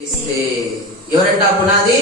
ఎవరంట పునాది?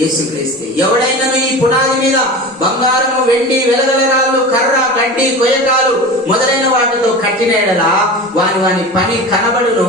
యేసుక్రీస్తే. ఎవడైనాను ఈ పునాది మీద బంగారము, వెండి, వెలగల రాళ్ళు, కర్ర, గడ్డి, కొయ్యకాలు మొదలైన వాటితో కట్టిన ఎడల వాని పని కనబడును,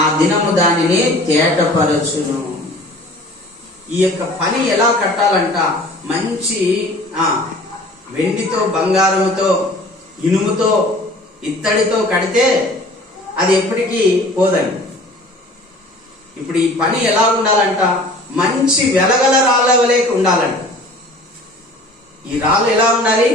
ఆ దినము దానిని తేటపరచును. ఈ యొక్క పని ఎలా కట్టాలంట? మంచి వెండితో, బంగారముతో, ఇనుముతో, ఇత్తడితో కడితే అది ఎప్పటికీ పోదండి. ఇప్పుడు ఈ పని ఎలా ఉండాలంట? మంచి వెలగల రాళ్ళ వలె ఉండాలంట. ఈ రాళ్ళు ఎలా ఉండాలి?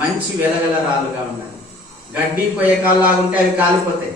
మంచి వెలగల రాళ్ళుగా ఉండాలి. గడ్డి కొయ్యకాల్లాగా ఉంటే అవి కాలిపోతాయి.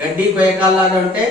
గడ్డి కొయ్యకాల్లాగా ఉంటే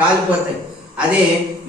కాలిపోతాయి. అదే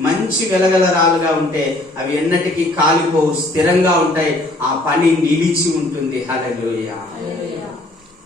మంచి వెలగల రాళ్ళుగా ఉంటే అవి ఎన్నటికీ కాలిపోవు, స్థిరంగా ఉంటాయి. ఆ పని నిలిచి ఉంటుంది. హల్లెలూయా.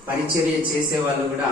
పరిచర్య చేసే వాళ్ళు కూడా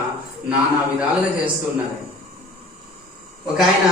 నానా విధాలుగా చేస్తున్నారు. ఒక ఆయన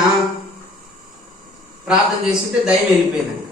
ప్రార్థన చేస్తుంటే దయ్యం వెళ్ళిపోయిందంట.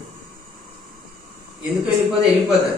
ఎందుకు వెళ్ళిపోతుంది?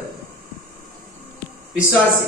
విశ్వాసి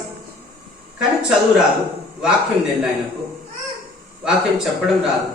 కానీ చదువు రాదు, వాక్యం తెలియదు, ఆయనకు వాక్యం చెప్పడం రాదు.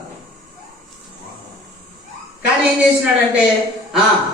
కానీ ఏం చేసినాడంటే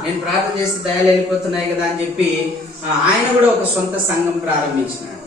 నేను ప్రార్థన చేస్తే దయాలు వెళ్ళిపోతున్నాయి కదా అని చెప్పి ఆయన కూడా ఒక సొంత సంఘం ప్రారంభించినాడు.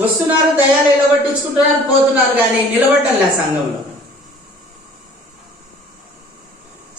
వస్తున్నారు, దయాలు నిలబట్టించుకుంటున్నారు, పోతున్నారు, కానీ నిలబడటం లే. సంఘంలో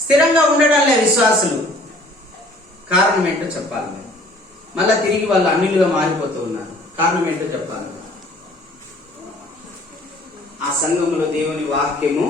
స్థిరంగా ఉండడం లే విశ్వాసులు. కారణం ఏంటో చెప్పాలి. మళ్ళా తిరిగి వాళ్ళు అన్యులుగా మారిపోతూ ఉన్నారు. కారణం ఏంటో చెప్పాలి. ఆ సంఘంలో దేవుని వాక్యము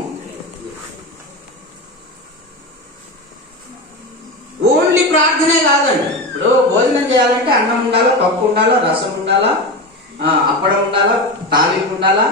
ఓన్లీ ప్రార్థనే కాదండి. ఇప్పుడు భోజనం చేయాలంటే అన్నం ఉండాలా, పప్పు ఉండాలా, రసం ఉండాలా, అప్పడం ఉండాలా, తాలింపు ఉండాలా,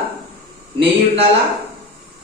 నెయ్యి ఉండాలా.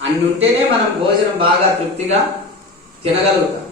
అన్ని ఉంటేనే మనం భోజనం బాగా తృప్తిగా తినగలుగుతాం.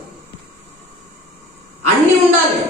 అన్ని ఉండాలి.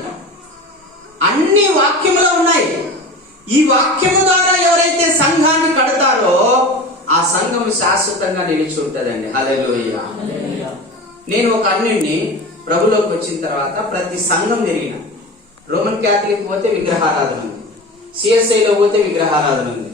అన్ని వాక్యములో ఉన్నాయి. ఈ వాక్యము ద్వారా ఎవరైతే సంఘాన్ని కడతారో ఆ సంఘం శాశ్వతంగా నిలిచి ఉంటుందండి. హల్లెలూయా. నేను ఒక అన్యుణ్ణి ప్రభులోకి వచ్చిన తర్వాత ప్రతి సంఘం తిరిగిన. రోమన్ క్యాథలిక్ పోతే విగ్రహారాధన ఉంది, సిఎస్ఐలో పోతే విగ్రహారాధన ఉంది.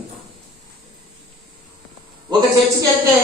ఒక చర్చికి వెళ్తే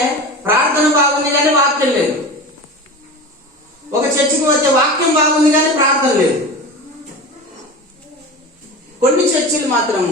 ప్రార్థన బాగుంది కానీ వాక్యం లేదు. ఒక చర్చికి పోతే వాక్యం బాగుంది కానీ ప్రార్థన లేదు. కొన్ని చర్చిలు మాత్రం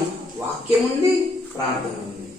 వాక్యం ఉంది, ప్రార్థన ఉంది,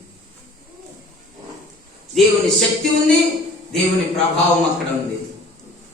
దేవుని శక్తి ఉంది, దేవుని ప్రభావం అక్కడ ఉంది.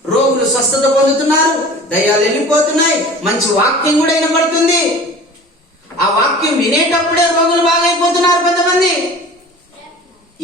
రోగులు స్వస్థత పొందుతున్నారు, దయ్యాలు వెళ్ళిపోతున్నాయి, మంచి వాక్యం కూడా వినపడుతుంది. ఆ వాక్యం వినేటప్పుడే రోగులు బాగైపోతున్నారు కొంతమంది.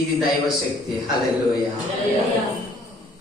ఇది దైవ శక్తి. హల్లెలూయా.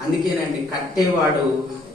అందుకేనండి కట్టేవాడు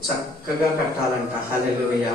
చక్కగా కట్టాలంట. హల్లెలూయా.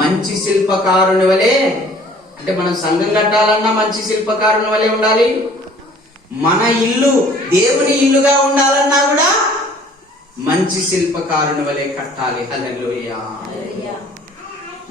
మంచి శిల్పకారుని వలె, అంటే మనం సంఘం కట్టాలన్నా మంచి శిల్పకారుని వలె ఉండాలి. మన ఇల్లు దేవుని ఇల్లుగా ఉండాలన్నా కూడా మంచి శిల్పకారుని వలె కట్టాలి. హల్లెలూయా.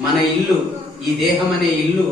మన ఇల్లు, ఈ దేహం అనే ఇల్లు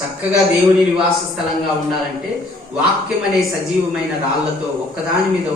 చక్కగా దేవుని నివాస స్థలంగా ఉండాలంటే వాక్యం అనే సజీవమైన రాళ్లతో ఒకదాని మీద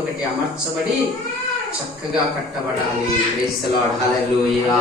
ఒకటి అమర్చబడి చక్కగా కట్టబడాలి. Praise the Lord. హల్లెలూయా.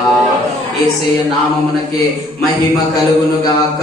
యేసయ్య నామమునకే మహిమ కలుగును గాక.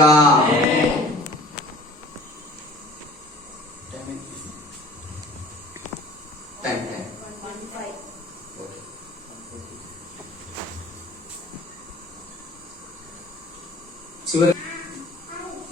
చివరి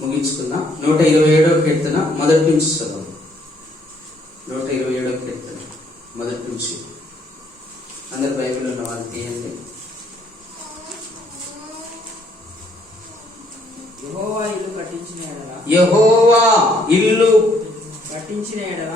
ముగించుకున్నా. 127వ కీర్తన మొదటి నుంచి చదువు. 127వ కీర్తన మొదటి నుంచి. అందరు బైబిల్ ఉన్న వాళ్ళు తీయండి. యెహోవా ఇల్లు కట్టించిన ఎడల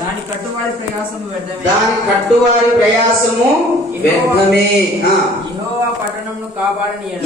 దాని కట్టువారి ప్రయాసము వ్యర్థమే.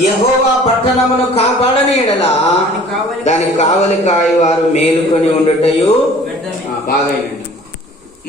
యెహోవా పట్టణమును కాపాడని ఎడల దాని కావలి కాయవారు మేలుకొని ఉండటయు బాగైనండి.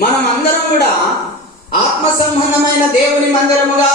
మనం అందరం కూడా ఆత్మ సంబంధమైన దేవుని మందిరముగా,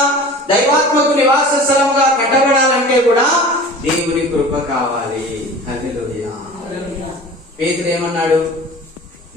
దైవాత్మకు నివాస స్థలముగా కట్టబడాలంటే కూడా దేవుని కృప కావాలి. హల్లెలూయా. పేతురు ఏమన్నాడు?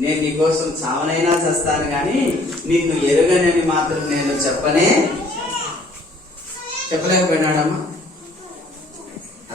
నేను నీ కోసం చావనైనా చేస్తాను కానీ నిన్ను ఎరుగనని మాత్రం నేను చెప్పలేకపోయినాడమ్మా.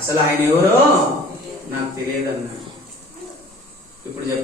అసలు ఆయన ఎవరో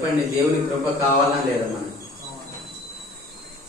చెప్పండి, దేవుని కృప కావాలా లేదా మనకు?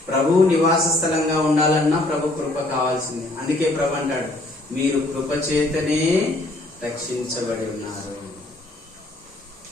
ప్రభు నివాస స్థలంగా ఉండాలన్నా ప్రభు కృప కావాల్సింది. అందుకే ప్రభు అంటాడు, మీరు కృప చేతనే రక్షించబడి ఉన్నారు.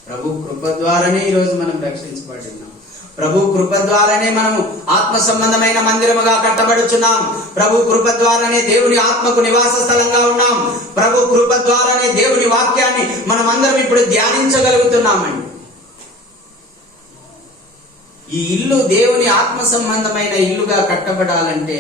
ప్రభు కృప ద్వారానే ఈరోజు మనం రక్షించబడి ఉన్నాం. ప్రభు కృప ద్వారానే మనము ఆత్మ సంబంధమైన మందిరముగా కట్టబడుచున్నాం. ప్రభు కృప ద్వారానే దేవుని ఆత్మకు నివాస స్థలంగా ఉన్నాం. ప్రభు కృప ద్వారానే దేవుని వాక్యాన్ని మనం అందరం ఇప్పుడు ధ్యానించగలుగుతున్నామండి. ఈ ఇల్లు దేవుని ఆత్మ సంబంధమైన ఇల్లుగా కట్టబడాలంటే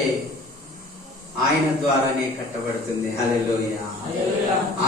ఆయన ద్వారానే కట్టబడుతుంది. హల్లెలూయా.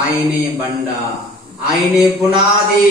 ఆయనే బండ, ఆయనే పునాది,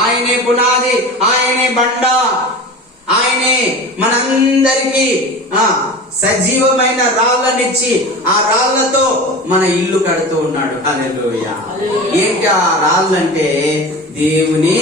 ఆయనే పునాది, ఆయనే బండ, ఆయనే మనందరికీ సజీవమైన రాళ్ళనిచ్చి ఆ రాళ్లతో మన ఇల్లు కడుతూ ఉన్నాడు. హల్లెలూయా. ఏంటి ఆ రాళ్ళంటే దేవుని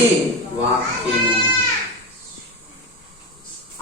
వాక్యము.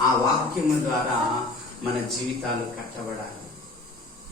ఆ వాక్యము ద్వారా మన జీవితాలు కట్టబడాలి.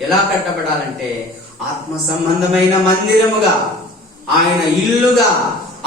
ఎలా కట్టబడాలంటే ఆత్మ సంబంధమైన మందిరముగా, ఆయన ఇల్లుగా,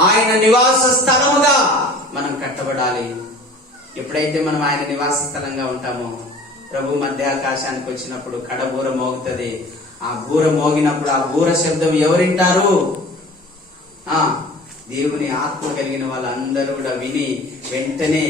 ఆయన నివాస స్థలముగా మనం కట్టబడాలి. ఎప్పుడైతే మనం ఆయన నివాస స్థలంగా ఉంటామో, ప్రభు మధ్యాకాశానికి వచ్చినప్పుడు కడబూర మోగుతుంది. ఆ బూర మోగినప్పుడు ఆ బూర శబ్దం ఎవరింటారు? దేవుని ఆత్మ కలిగిన వాళ్ళందరూ కూడా విని వెంటనే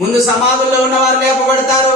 ముందు సమాధుల్లో ఉన్నవారు లేపబడతారు.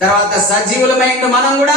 తర్వాత సజీవులమైన మనం కూడా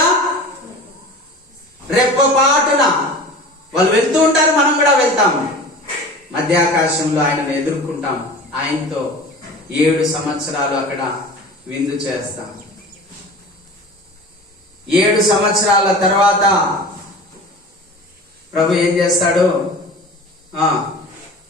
రెప్పపాటున వాళ్ళు వెళ్తూ ఉంటారు, మనం కూడా వెళ్తాము. మధ్యాకాశంలో ఆయనను ఎదుర్కొంటాం. ఆయనతో 7 సంవత్సరాలు అక్కడ విందు చేస్తాం. 7 సంవత్సరాల తర్వాత ప్రభు ఏం చేస్తాడు?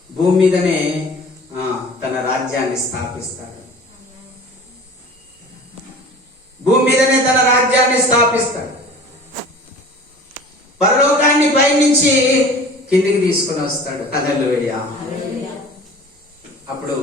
భూమి మీదనే తన రాజ్యాన్ని స్థాపిస్తాడు. భూమి మీదనే తన రాజ్యాన్ని స్థాపిస్తాడు. పరలోకాన్ని పైనుంచి కిందికి తీసుకుని వస్తాడు. హల్లెలూయా. అప్పుడు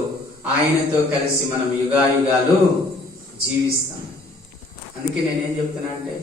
ఆయనతో కలిసి మనం యుగాయుగాలు జీవిస్తాం. అందుకే నేనేం చెప్తున్నా అంటే,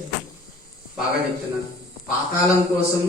బాగా చెప్తున్నాను, పాతాళం కోసం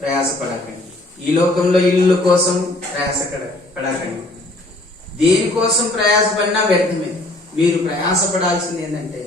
ప్రయాసపడకండి, ఈ లోకంలో ఇల్లు కోసం ప్రయాసపడకండి. దేనికోసం ప్రయాసపడినా వ్యర్థమే. మీరు ప్రయాసపడాల్సింది ఏంటంటే,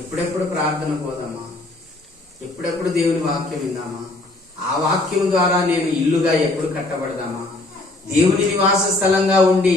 ఎప్పుడెప్పుడు ప్రార్థన పోదామా, ఎప్పుడెప్పుడు దేవుని వాక్యం విందామా, ఆ వాక్యం ద్వారా నేను ఇల్లుగా ఎప్పుడు కట్టబడదామా, దేవుని నివాస స్థలంగా ఉండి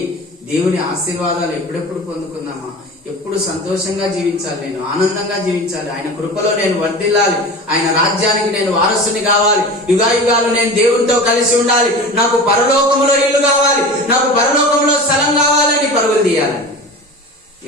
దేవుని ఆశీర్వాదాలు ఎప్పుడెప్పుడు పొందుకుందామా, ఎప్పుడు సంతోషంగా జీవించాలి, నేను ఆనందంగా జీవించాలి, ఆయన కృపలో నేను వర్ధిల్లాలి, ఆయన రాజ్యానికి నేను వారసుని కావాలి, యుగాయుగాలు నేను దేవునితో కలిసి ఉండాలి, నాకు పరలోకంలో ఇల్లు కావాలి, నాకు పరలోకంలో స్థలం కావాలని పరుగులు తీయాలని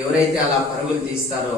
ఎవరైతే అలా పరుగులు తీస్తారో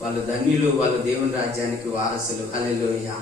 వాళ్ళు ధన్యులు, వాళ్ళు దేవుని రాజ్యానికి వారసులు. హల్లెలూయా.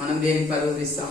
మనం దేనికి పరుగులు తీస్తాం?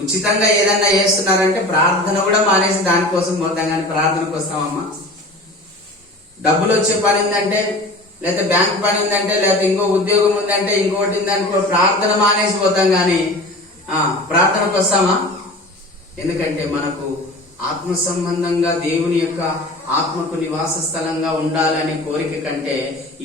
ఉచితంగా ఏదన్నా చేస్తున్నారంటే ప్రార్థన కూడా మానేసి దానికోసం పోతాం, కానీ ప్రార్థనకు వస్తామమ్మా. డబ్బులు వచ్చే పని ఉందంటే, లేకపోతే బ్యాంక్ పని ఉందంటే, లేకపోతే ఇంకో ఉద్యోగం ఉందంటే, ఇంకోటి ఉందనుకో ప్రార్థన మానేసి పోతాం, కానీ ప్రార్థనకు వస్తామా? ఎందుకంటే మనకు ఆత్మ సంబంధంగా దేవుని యొక్క ఆత్మకు నివాస స్థలంగా ఉండాలని కోరిక కంటే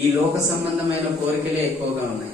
ఈ లోక సంబంధమైన కోరికలే ఎక్కువగా ఉన్నాయి.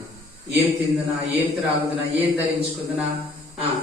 ఏం తిందునా, ఏం త్రాగుదునా, ఏం ధరించుకుందునా,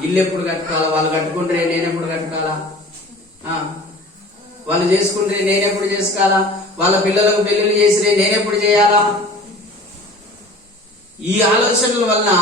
ఇల్లు ఎప్పుడు కట్టుకోవాలా, వాళ్ళు కట్టుకుంటే నేనెప్పుడు కట్టుకోవాలా, వాళ్ళు చేసుకుంటే నేనెప్పుడు చేసుకోవాలా, వాళ్ళ పిల్లలకు పెళ్లిళ్ళు చేసిరే నేనెప్పుడు చేయాలా. ఈ ఆలోచనల వలన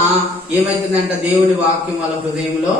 ఏమైతుందంటే దేవుని వాక్యం వాళ్ళ హృదయంలో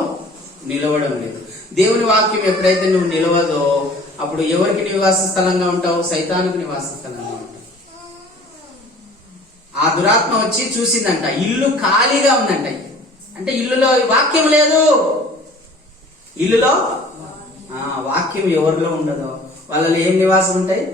నిలవడం లేదు. దేవుని వాక్యం ఎప్పుడైతే నువ్వు నిలవదో అప్పుడు ఎవరికి నివాస స్థలంగా ఉంటావు? సైతానుకు నివాస స్థలంగా ఉంటావు. ఆ దురాత్మ వచ్చి చూసిందంట, ఇల్లు ఖాళీగా ఉందంట. అంటే ఇల్లులో వాక్యం లేదు. ఇల్లులో వాక్యం ఎవరిలో ఉండదో వాళ్ళలో ఏం నివాసం ఉంటాయి?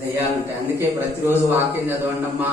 దయ్యాలు ఉంటాయి. అందుకే ప్రతిరోజు వాక్యం చదవండమ్మా,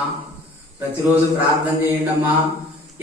ప్రతిరోజు ప్రార్థన చేయండి అమ్మా.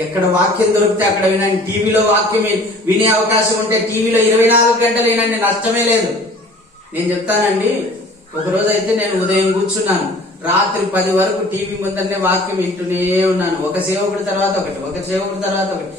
ఎక్కడ వాక్యం దొరికితే అక్కడ వినండి. టీవీలో వాక్యం వినే అవకాశం ఉంటే టీవీలో 24 గంటలు వినండి, నష్టమే లేదు. నేను చెప్తానండి, ఒకరోజు అయితే నేను ఉదయం కూర్చున్నాను, రాత్రి 10 వరకు టీవీ ముందరనే వాక్యం వింటూనే ఉన్నాను. ఒక సేవకుడి తర్వాత ఒకటి, ఒక సేవకుడి తర్వాత ఒకటి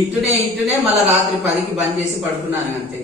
ఇంటూనే మళ్ళీ రాత్రి 10కి బంద్ చేసి పడుకున్నాను అంతే.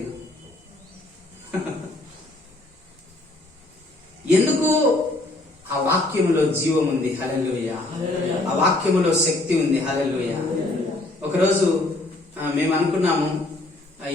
ఎందుకు? ఆ వాక్యములో జీవం ఉంది. హల్లెలూయా. ఆ వాక్యములో శక్తి ఉంది. హల్లెలూయా. ఒకరోజు మేము అనుకున్నాము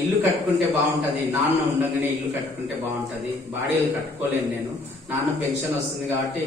ఇల్లు కట్టుకుంటే బాగుంటది, నాన్న ఉండగానే ఇల్లు కట్టుకుంటే బాగుంటది, బాడీలు కట్టుకోలేను నేను, నాన్న పెన్షన్ వస్తుంది కాబట్టి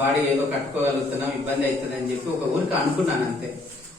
బాడీ ఏదో కట్టుకోగలుగుతున్నాం, ఇబ్బంది అవుతుంది అని చెప్పి ఒక ఊరికి అనుకున్నాను. అంతే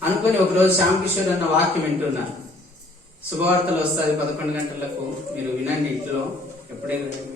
అనుకుని ఒకరోజు శ్యామకిషోర్ అన్న వాక్యం వింటున్నాను. శుభవార్తలు వస్తుంది 11 గంటలకు, మీరు వినండి ఇంట్లో,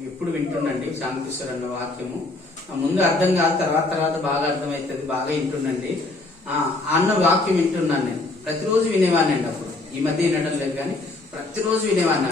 ఎప్పుడు వింటుండండి శ్యామకిషోర్ అన్న వాక్యము. ముందు అర్థం కాదు, తర్వాత బాగా అర్థమవుతుంది, బాగా వింటుండండి. అన్న వాక్యం వింటున్నాను నేను. ప్రతిరోజు వినేవాడిని అప్పుడు, ఈ మధ్య వినడం లేదు కానీ ప్రతిరోజు వినేవాడిని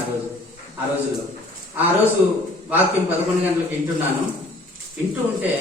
ఆ రోజుల్లో. ఆ రోజు వాక్యం 11 గంటలకు వింటున్నాను. వింటూ ఉంటే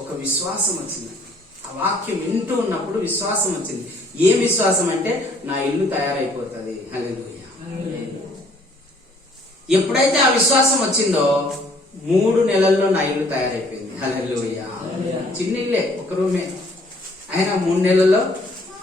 ఒక విశ్వాసం వచ్చింది. ఆ వాక్యం వింటూ ఉన్నప్పుడు విశ్వాసం వచ్చింది. ఏం విశ్వాసం అంటే నా ఇల్లు తయారైపోతుంది. హల్లెలూయా. ఎప్పుడైతే ఆ విశ్వాసం వచ్చిందో 3 నెలల్లో నా ఇల్లు తయారైపోయింది. హల్లెలూయా. చిన్న ఇల్లే, ఒక రూమే, అయినా 3 నెలల్లో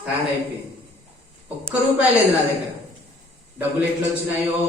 తయారైపోయింది. ఒక్క రూపాయి లేదు నా దగ్గర. డబ్బులు ఎట్లా వచ్చినాయో,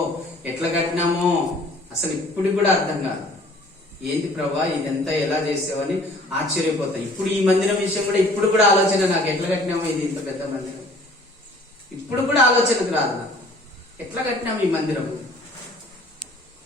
ఎట్లా కట్టినామో అసలు ఇప్పుడు కూడా అర్థం కాదు. ఏంటి ప్రభా ఇదంతా ఎలా చేసావని ఆశ్చర్యపోతా. ఇప్పుడు ఈ మందిరం విషయం కూడా ఇప్పుడు కూడా ఆలోచన, నాకు ఎట్లా కట్టినామో ఇది ఇంత పెద్ద మందిరం, ఇప్పుడు కూడా ఆలోచనకు రాదు నాకు. ఎట్లా కట్టినాము ఈ మందిరం?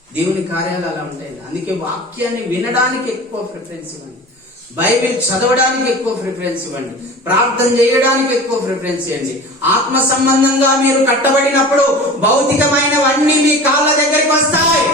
దేవుని కార్యాలు అలా ఉంటాయి. అందుకే వాక్యాన్ని వినడానికి ఎక్కువ ప్రిఫరెన్స్ ఇవ్వండి, బైబిల్ చదవడానికి ఎక్కువ ప్రిఫరెన్స్ ఇవ్వండి, ప్రార్థన చేయడానికి ఎక్కువ ప్రిఫరెన్స్ ఇవ్వండి. ఆత్మ సంబంధంగా మీరు కట్టబడినప్పుడు భౌతికమైనవన్నీ మీ కాళ్ళ దగ్గరికి వస్తాయి.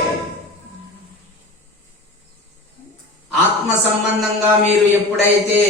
ఆత్మ సంబంధంగా మీరు ఎప్పుడైతే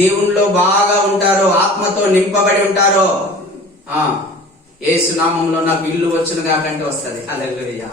దేవునిలో బాగా ఉంటారో, ఆత్మతో నింపబడి ఉంటారో, యేసు నామములో నాకు ఇల్లు వచ్చును కాకంటే వస్తుంది. హల్లెలూయా.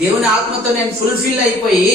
దేవుని ఆత్మతో నేను ఫుల్ఫిల్ అయిపోయి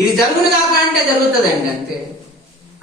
ఇది జరుగును కాక అంటే జరుగుతుందండి. అంతే.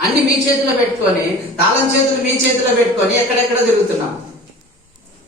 అన్ని మీ చేతిలో పెట్టుకొని, తాళం చేతులు మీ చేతిలో పెట్టుకొని ఎక్కడెక్కడ తిరుగుతున్నాం.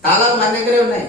తాళాలు మన దగ్గరే ఉన్నాయి,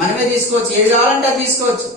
మనమే తీసుకోవచ్చు. ఏది కావాలంటే అది తీసుకోవచ్చు,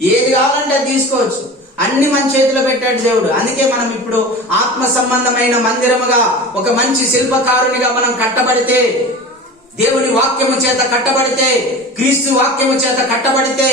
ఏది కావాలంటే అది తీసుకోవచ్చు. అన్ని మన చేతిలో పెట్టాడు దేవుడు. అందుకే మనం ఇప్పుడు ఆత్మ సంబంధమైన మందిరముగా, ఒక మంచి శిల్పకారునిగా మనం కట్టబడితే, దేవుని వాక్యము చేత కట్టబడితే, క్రీస్తు వాక్యము చేత కట్టబడితే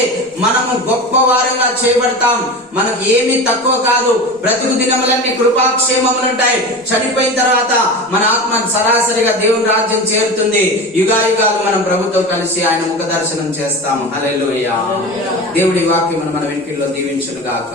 మనము గొప్ప వారంగా చేయబడతాం. మనకు ఏమీ తక్కువ కాదు. బ్రతుకు దినములన్నీ కృపాక్షేమములుంటాయి. చనిపోయిన తర్వాత మన ఆత్మ సరాసరిగా దేవుని రాజ్యం చేరుతుంది. యుగాయుగాలు మనం ప్రభుతో కలిసి ఆయన ముఖ దర్శనం చేస్తాము. హల్లెలూయా. దేవుడి వాక్యమును మన వెంకిల్లో దీవించును గాక.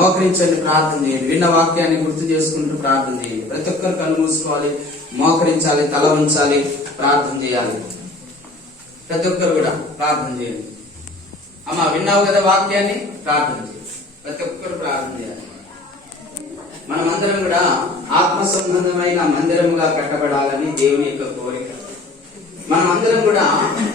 మోకరించండి, ప్రార్థన చేయండి. విన్న వాక్యాన్ని గుర్తు చేసుకుంటూ ప్రార్థన చేయండి. ప్రతి ఒక్కరు కళ్ళు మూసుకోవాలి, మోకరించాలి, తల ఉంచాలి, ప్రార్థన చేయాలి. ప్రతి ఒక్కరు కూడా ప్రార్థన చేయండి. అమ్మా విన్నావు కదా వాక్యాన్ని, ప్రార్థన చేయండి. ప్రతి ఒక్కరు ప్రార్థన చేయాలి. మనమందరం కూడా ఆత్మ సంబంధమైన మందిరముగా కట్టబడాలని దేవుని యొక్క కోరిక. మనమందరం కూడా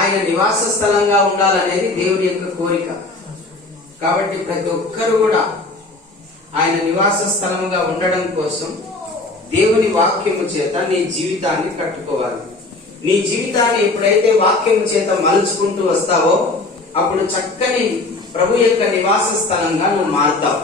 ఆయన నివాస స్థలంగా ఉండాలనేది దేవుని యొక్క కోరిక. కాబట్టి ప్రతి ఒక్కరు కూడా ఆయన నివాస స్థలముగా ఉండడం కోసం దేవుని వాక్యము చేత నీ జీవితాన్ని కట్టుకోవాలి. నీ జీవితాన్ని ఎప్పుడైతే వాక్యము చేత మలుచుకుంటూ వస్తావో అప్పుడు చక్కని ప్రభు యొక్క నివాస స్థలంగా నువ్వు మారుతావు.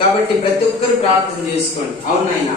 కాబట్టి ప్రతి ఒక్కరు ప్రార్థన చేసుకోండి. అవునైనా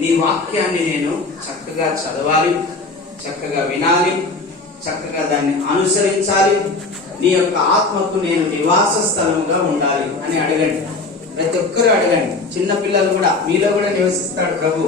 నీ వాక్యాన్ని నేను చక్కగా చదవాలి, చక్కగా వినాలి, చక్కగా దాన్ని అనుసరించాలి, నీ యొక్క ఆత్మకు నేను నివాస స్థలముగా ఉండాలి అని అడగండి. ప్రతి ఒక్కరు అడగండి. చిన్న పిల్లలు కూడా, మీలో కూడా నివసిస్తాడు ప్రభు.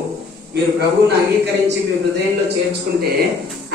మీరు ప్రభువుని అంగీకరించి మీ హృదయంలో చేర్చుకుంటే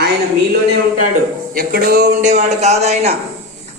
ఆయన మీలోనే ఉంటాడు. ఎక్కడో ఉండేవాడు కాదు ఆయన.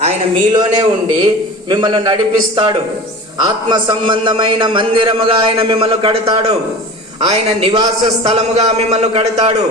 ఆయన మీలోనే ఉండి మిమ్మల్ని నడిపిస్తాడు. ఆత్మ సంబంధమైన మందిరముగా ఆయన మిమ్మల్ని కడతాడు. ఆయన నివాస స్థలముగా మిమ్మల్ని కడతాడు.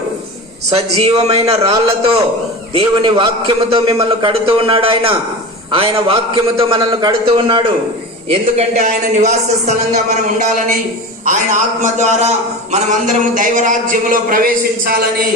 సజీవమైన రాళ్లతో, దేవుని వాక్యముతో మిమ్మల్ని కడుతూ ఉన్నాడు. ఆయన వాక్యముతో మనల్ని కడుతూ ఉన్నాడు. ఎందుకంటే ఆయన నివాస స్థలంగా మనం ఉండాలని, ఆయన ఆత్మ ద్వారా మనమందరం దైవరాజ్యములో ప్రవేశించాలని,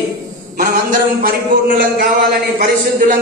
మనమందరం పరిపూర్ణులం కావాలని, పరిశుద్ధులం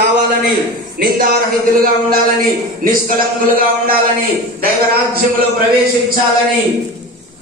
కావాలని, నిందారహితులుగా ఉండాలని, నిష్కలంకులుగా ఉండాలని, దైవరాజ్యములో ప్రవేశించాలని,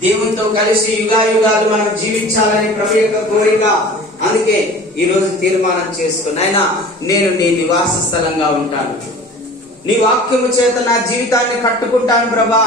దేవునితో కలిసి యుగాయుగాలు మనం జీవించాలని ప్రభు యొక్క కోరిక. అందుకే ఈ రోజు తీర్మానం చేసుకుని, నాయనా నేను నీ నివాస స్థలంగా ఉంటాను, నీ వాక్యము చేత నా జీవితాన్ని కట్టుకుంటాను ప్రభా.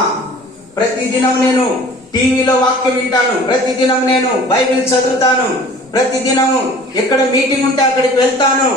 ప్రతిదినం నేను టీవీలో వాక్యం వింటాను, ప్రతిదినం నేను బైబిల్ చదువుతాను, ప్రతిదినము ఎక్కడ మీటింగ్ ఉంటే అక్కడికి వెళ్తాను,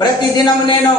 ప్రతిదినం నేను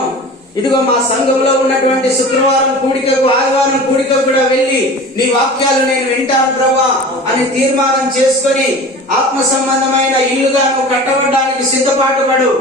ఇదిగో మా సంఘంలో ఉన్నటువంటి శుక్రవారం కూడికకు, ఆదివారం కూడికకు కూడా వెళ్ళి నీ వాక్యాలు నేను వింటాను ప్రభా అని తీర్మానం చేసుకొని ఆత్మ సంబంధమైన ఇల్లుగా నువ్వు కట్టబడడానికి సిద్ధపాటుపడు.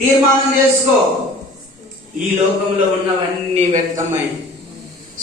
తీర్మానం చేసుకో. ఈ లోకంలో ఉన్నవన్నీ వ్యర్థమై,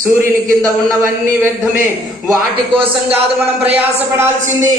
సూర్యుని కింద ఉన్నవన్నీ వ్యర్థమే. వాటి కోసం కాదు మనం ప్రయాసపడాల్సింది.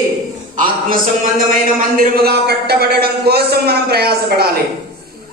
ఆత్మ సంబంధమైన మందిరముగా కట్టబడడం కోసం మనం ప్రయాసపడాలి.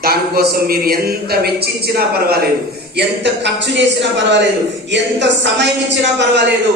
దానికోసం మీరు ఎంత వెచ్చించినా పర్వాలేదు, ఎంత ఖర్చు చేసినా పర్వాలేదు, ఎంత సమయం ఇచ్చినా పర్వాలేదు,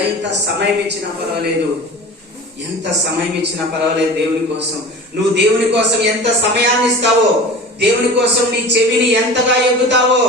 ఎంత సమయం ఇచ్చినా పర్వాలేదు, ఎంత సమయం ఇచ్చినా పర్వాలేదు. దేవుని కోసం నువ్వు దేవుని కోసం ఎంత సమయాన్ని ఇస్తావో, దేవుని కోసం నీ చెవిని ఎంతగా ఎగ్గుతావో,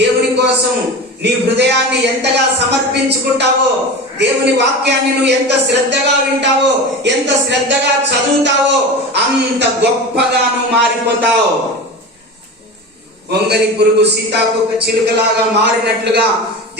దేవుని కోసం నీ హృదయాన్ని ఎంతగా సమర్పించుకుంటావో, దేవుని వాక్యాన్ని నువ్వు ఎంత శ్రద్ధగా వింటావో, ఎంత శ్రద్ధగా చదువుతావో, అంత గొప్పగా నువ్వు మారిపోతావు. గొంగలి పురుగు సీతాకొక చిలుకలాగా మారినట్లుగా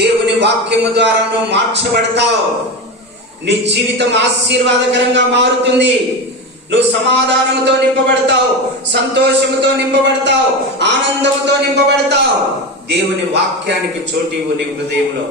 దేవుని వాక్యము ద్వారా నువ్వు మార్చబడతావు. నీ జీవితం ఆశీర్వాదకరంగా మారుతుంది. నువ్వు సమాధానంతో నింపబడతావు, సంతోషముతో నింపబడతావు, ఆనందంతో నింపబడతావు. దేవుని వాక్యానికి చోటివ్వు నీ హృదయంలో.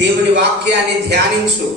దేవుని వాక్యాన్ని ధ్యానించు,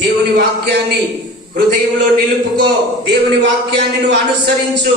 దేవుని వాక్యాన్ని హృదయంలో నిలుపుకో, దేవుని వాక్యాన్ని నువ్వు అనుసరించు.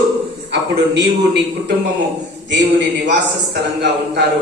అప్పుడు నీవు, నీ కుటుంబము దేవుని నివాస స్థలంగా ఉంటారు.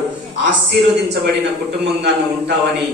ఆశీర్వదించబడిన కుటుంబంగా నువ్వు ఉంటావని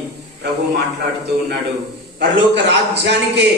ప్రభు మాట్లాడుతూ ఉన్నాడు. పరలోక రాజ్యానికే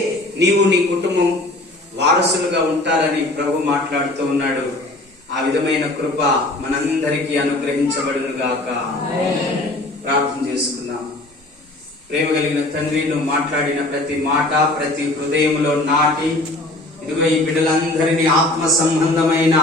నీవు, నీ కుటుంబం వారసులుగా ఉంటారని ప్రభు మాట్లాడుతూ ఉన్నాడు. ఆ విధమైన కృప మనందరికీ అనుగ్రహించబడును గాక. ప్రార్థన చేసుకుందాం. ప్రేమ కలిగిన తండ్రి, నువ్వు మాట్లాడిన ప్రతి మాట ప్రతి హృదయంలో నాటి ఇదిగో ఈ బిడ్డలందరినీ ఆత్మ సంబంధమైన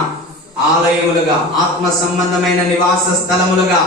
ఆలయములుగా, ఆత్మ సంబంధమైన నివాస స్థలములుగా,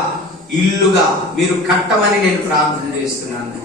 ఇల్లుగా మీరు కట్టమని నేను ప్రార్థన చేస్తున్నాను.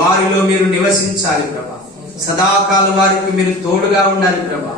వారిలో మీరు నివసించాలి ప్రభా. సదాకాలం వారికి మీరు తోడుగా ఉండాలి ప్రభా.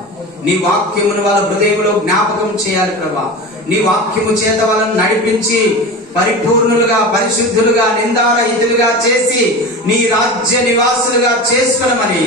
నీ వాక్యమును వాళ్ళ హృదయంలో జ్ఞాపకం చేయాలి ప్రభా. నీ వాక్యము చేత వాళ్ళని నడిపించి పరిపూర్ణులుగా, పరిశుద్ధులుగా, నిందారహితులుగా చేసి నీ రాజ్య నివాసులుగా చేసుకునమని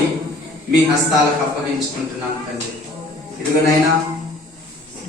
మీ హస్తాలకు అప్పగించుకుంటున్నాను తండ్రి. ఇదిగోనైనా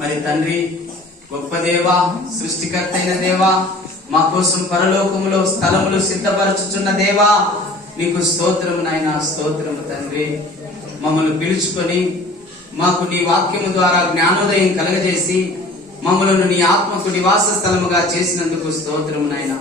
మరి తండ్రి, గొప్ప దేవా, సృష్టికర్త అయిన దేవా, మా కోసం పరలోకములో స్థలములు సిద్ధపరచుచున్న దేవా, నీకు స్తోత్రము నాయన, స్తోత్రము తండ్రి. మమ్మల్ని పిలుచుకొని మాకు నీ వాక్యము ద్వారా జ్ఞానోదయం కలగజేసి మమ్మలను నీ ఆత్మకు నివాస స్థలముగా చేసినందుకు స్తోత్రము నాయన.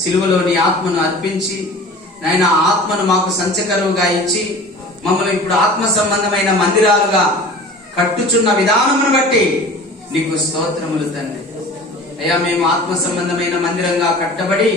సిలువలో నీ ఆత్మను అర్పించి నాయన, ఆత్మను మాకు సంచకరువుగా ఇచ్చి మమ్మల్ని ఇప్పుడు ఆత్మ సంబంధమైన మందిరాలుగా కట్టుచున్న విధానమును బట్టి నీకు స్తోత్రములు తండ్రి. అయ్యా, మేము ఆత్మ సంబంధమైన మందిరంగా కట్టబడి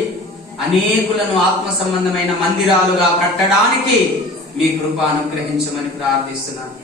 అనేకులను ఆత్మ సంబంధమైన మందిరాలుగా కట్టడానికి మీ కృప అనుగ్రహించమని ప్రార్థిస్తున్నాను.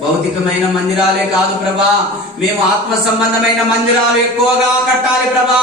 భౌతికమైన మందిరాలే కాదు ప్రభా, మేము ఆత్మ సంబంధమైన మందిరాలు ఎక్కువగా కట్టాలి ప్రభా.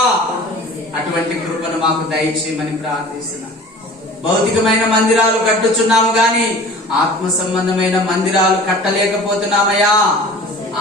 అటువంటి కృపను మాకు దయచేయమని ప్రార్థిస్తున్నాను. భౌతికమైన మందిరాలు కట్టుచున్నాము గాని ఆత్మ సంబంధమైన మందిరాలు కట్టలేకపోతున్నామయ్యా.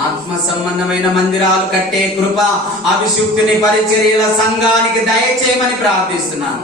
ఆత్మ సంబంధమైన మందిరాలు కట్టే కృప అభిషిక్తుని పరిచర్యల సంఘానికి దయచేయమని ప్రార్థిస్తున్నాను.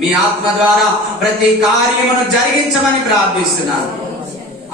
మీ ఆత్మ ద్వారా ప్రతి కార్యమును జరిగించమని ప్రార్థిస్తున్నాను.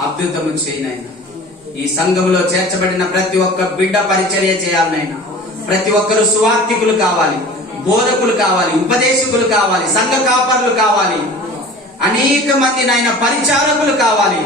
అద్భుతము చేయనైనా ఈ సంఘంలో చేర్చబడిన ప్రతి ఒక్క బిడ్డ పరిచర్య చేయాలనైనా. ప్రతి ఒక్కరు సువార్థికులు కావాలి, బోధకులు కావాలి, ఉపదేశకులు కావాలి, సంఘ కాపరులు కావాలి, అనేక మంది నాయన పరిచారకులు కావాలి.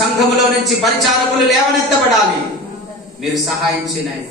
సంఘములో నుంచి పరిచారకులు లేవనెత్తబడాలి. మీరు సహాయం చేయనైనా.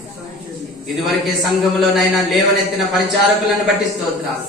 ఇదివరకే సంఘములోనైనా లేవనెత్తిన పరిచారకులను బట్టి స్తోత్రాలు,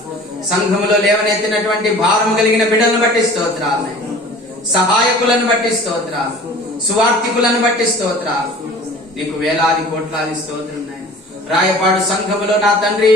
సంఘములో లేవనెత్తినటువంటి భారం కలిగిన బిడ్డలను బట్టి స్తోత్రాలు, సహాయకులను బట్టి స్తోత్రాలు, సువార్థికులను బట్టి స్తోత్రాలు. నీకు వేలాది కోట్లాది స్తోత్రం నాయన. రాయపాడు సంఘములో నా తండ్రి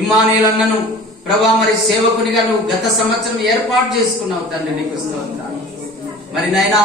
ఇమ్మానుయేలన్నను ప్రభా మరి సేవకునిగా నువ్వు గత సంవత్సరం ఏర్పాటు చేసుకున్నావు తండ్రి, నీకు స్తోత్రాలు. మరి నాయనా,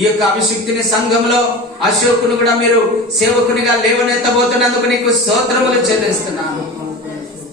ఈ యొక్క అభిషిక్తుని సంఘంలో అశోకును కూడా మీరు సేవకునిగా లేవనెత్తబోతున్నందుకు నీకు స్తోత్రములు చెల్లిస్తున్నాను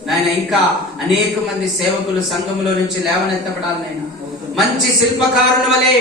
నాయన. ఇంకా అనేక మంది సేవకులు సంఘంలో నుంచి లేవనెత్తబడాలి నాయన. మంచి శిల్పకారుని వలె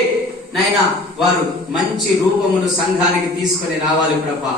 నాయన వారు మంచి రూపమును సంఘానికి తీసుకొని రావాలి ప్రభా.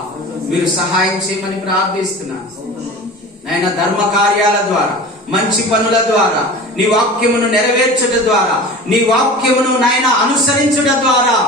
మీరు సహాయం చేయమని ప్రార్థిస్తున్నాను నాయన. ధర్మ కార్యాల ద్వారా, మంచి పనుల ద్వారా, నీ వాక్యమును నెరవేర్చుట ద్వారా, నీ వాక్యమును నాయన అనుసరించుట ద్వారా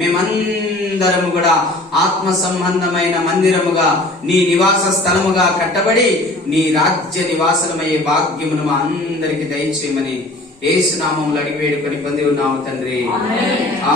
మేమందరం మనమందరము కూడా ఆత్మ సంబంధమైన మందిరముగా నీ నివాస స్థలముగా కట్టబడి నీ రాజ్య నివాసమయ్యే భాగ్యమును మా అందరికి దయచేయమని యేసు నామములో అడిగి వేడుకొని పొంది ఉన్నాము తండ్రి.